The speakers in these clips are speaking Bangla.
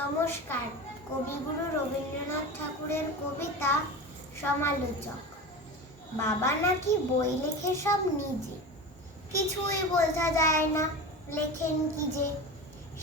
নমস্কার। কবিগুরু রবীন্দ্রনাথ ঠাকুরের কবিতা সমালোচক। বাবা নাকি বই লেখে সব নিজে, কিছুই বোঝা যায় না লেখেন কি যে।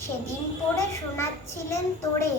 সেদিন পড়ে শোনাচ্ছিলেন তোরে,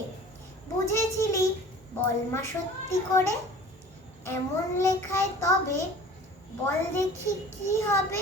বুঝেছিলি বল মা সত্যি করে। এমন লেখায় তবে বল দেখি কি হবে।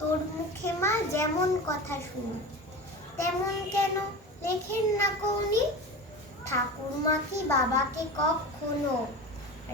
তোর মুখে মা যেমন কথা শুনি, তেমন কেন লেখেন না কৌনি। ঠাকুরমা কি বাবাকে কখনো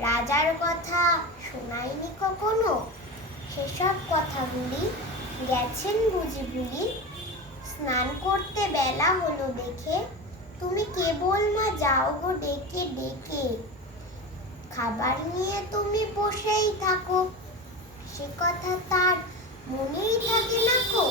রাজার কথা শোনায়নি কখনো? সেসব কথাগুলি গেছেন বুঝি ভুলি। স্নান করতে বেলা হলো দেখে, তুমি কেবল মা যাও গো ডেকে ডেকে। খাবার নিয়ে তুমি বসেই থাকো, সে কথা তার মনেই থাকে না কো।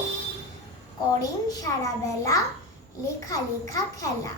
করেন সারা বেলা লেখা লেখা খেলা।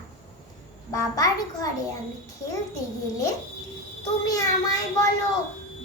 বাবার ঘরে আমি খেলতে গেলে তুমি আমায় বলো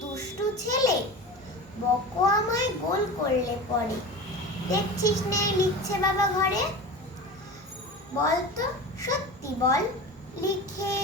দুষ্টু ছেলে। বকো আমায় গোল করলে পরে, দেখছিস নে লিখছে বাবা ঘরে। বল তো সত্যি বল, লিখে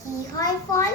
কি হয় ফল?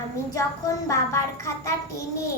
আমি যখন বাবার খাতা টেনে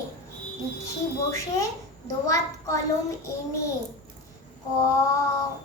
লিখি বসে দোয়াত কলম এনে। ক,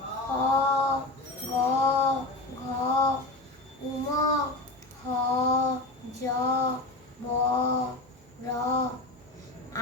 খ, গ, ঘ, ঙ, হ, য, ব, র।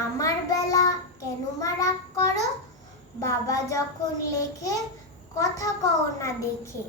আমার বেলা কেন মা রাগ করো? বাবা যখন লেখে কথা কও না দেখে।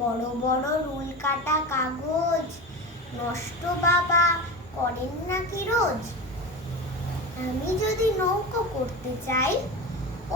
বড় বড় রুল কাটা কাগজ নষ্ট বাবা করেন নাকি রোজ? আমি যদি নৌকো করতে চাই,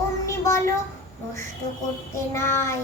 অমনি বলো নষ্ট করতে নাই।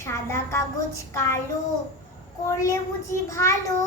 সাদা কাগজ কালো করলে বুঝি ভালো?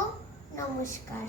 নমস্কার।